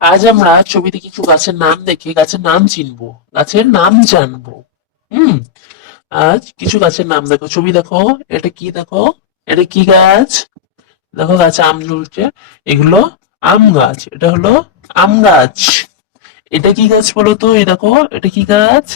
আজ আমরা ছবিতে কিছু গাছের নাম দেখে গাছের নাম চিনবো, গাছের নাম জানবো। হুম। আজ কিছু গাছের নাম দেখো, ছবি দেখো। এটা কি দেখো? এটা কি গাছ? দেখো গাছে আম ঝুলছে। এগুলো আম গাছ। এটা হলো আম গাছ। এটা কি গাছ বলো তো? এই দেখো, এটা কি গাছ?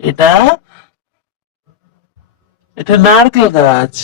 এটা এটা নারকেল গাছ।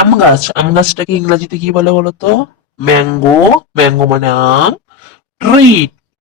আম গাছ। আম গাছটাকে ইংরেজিতে কি বলে বলো তো? ম্যাঙ্গো। ম্যাঙ্গো মানে আম। ট্রি।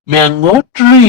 Mango tree.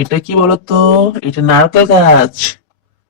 এটা কি বলতো? এটা নারকেল গাছ।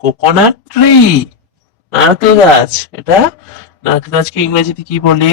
Coconut tree. নারকেল গাছ। এটা নারকেল গাছকে ইংরেজিতে কি বলে?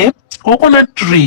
Coconut tree.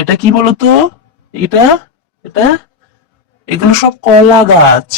এটা কি বলতো? এটা এটা এগুলো সব কলা গাছ।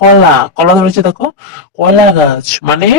কলা কলা ধরেছে দেখো। কলা গাছ মানে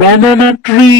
ব্যানানা ট্রি।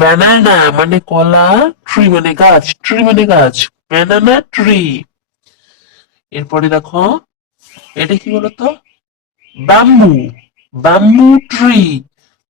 ব্যানানা মানে কলা, ট্রি মানে গাছ, ট্রি মানে গাছ। Banana tree. এরপরে দেখো, এটা কি বলতো? ব্যাম্বু। ব্যাম্বু ট্রি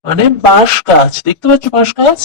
মানে বাঁশ গাছ। দেখতে পাচ্ছ বাঁশ গাছ?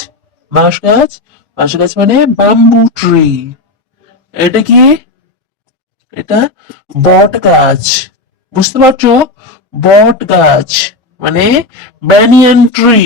বাঁশ গাছ। বাঁশ গাছ মানে ব্যাম্বু ট্রি। এটা কি? এটা বট গাছ। বুঝতে পারছো? বট গাছ মানে ব্যানিয়ান ট্রি।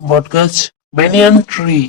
বট গাছ, ব্যানিয়ান ট্রি।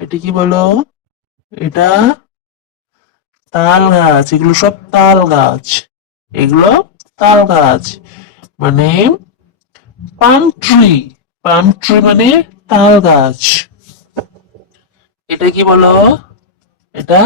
এটা কি বলো? এটা তাল গাছ। এগুলো সব তাল গাছ। এগুলো তাল গাছ মানে পাম ট্রি। পাম ট্রি মানে তাল গাছ। এটা কি বলো? এটা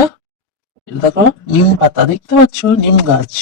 এটা দেখো, নিম পাতা। দেখতে পাচ্ছ? নিম গাছ।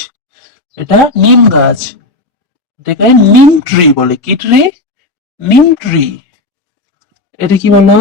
এটা নিম গাছ। এটাকে নিম ট্রি বলে। কি ট্রি? নিম ট্রি। এটা কি বলো?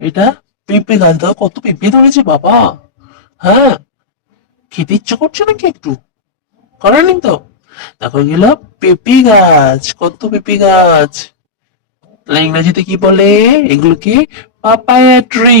এটা পেঁপে গাছ। দেখো কত পেঁপে ধরেছে বাবা। হ্যাঁ, খেতে ইচ্ছা করছে নাকি একটু? করেনি তো? দেখো এগুলো পেঁপে গাছ। কত পেঁপে গাছ। তাহলে ইংরেজিতে কি বলে এগুলোকে? Papaya tree.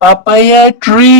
Papaya tree.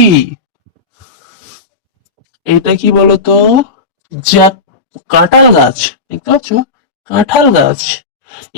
এটা কি বলতো? জ্যাক কাঁঠাল গাছ। দেখতে পাচ্ছ? কাঁঠাল গাছ।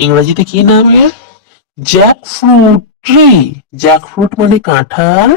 ইংরেজিতে কি নাম এর? Jack fruit tree. Jack fruit মানে কাঁঠাল,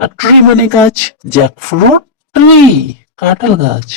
আর ট্রি মানে গাছ। জ্যাক ফ্রুট ট্রি, কাঁঠাল গাছ।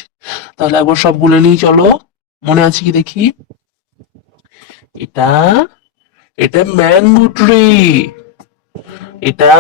তাহলে একবার সব বলে নিয়ে চলো। মনে আছে কি দেখি? এটা এটা ম্যাঙ্গো ট্রি। এটা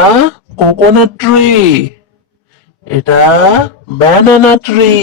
কোকোনাট ট্রি। এটা ব্যানানা ট্রি।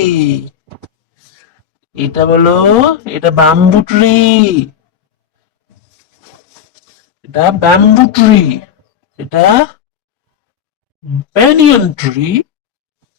এটা বলো, এটা বাম্বু ট্রি। এটা ব্যাম্বু ট্রি। এটা ব্যানিয়ান ট্রি।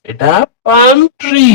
এটা পাম ট্রি।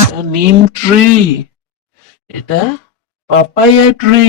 এটা নিম ট্রি। এটা পাপায়া ট্রি।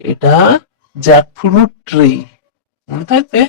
এটা জ্যাকফ্রুট ট্রি। মনে থাকবে?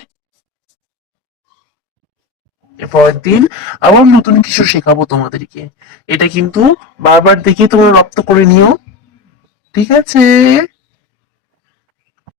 পরের দিন আবার নতুন কিছু শেখাবো তোমাদেরকে। এটা কিন্তু বারবার দেখে তোমরা রপ্ত করে নিও। ঠিক আছে?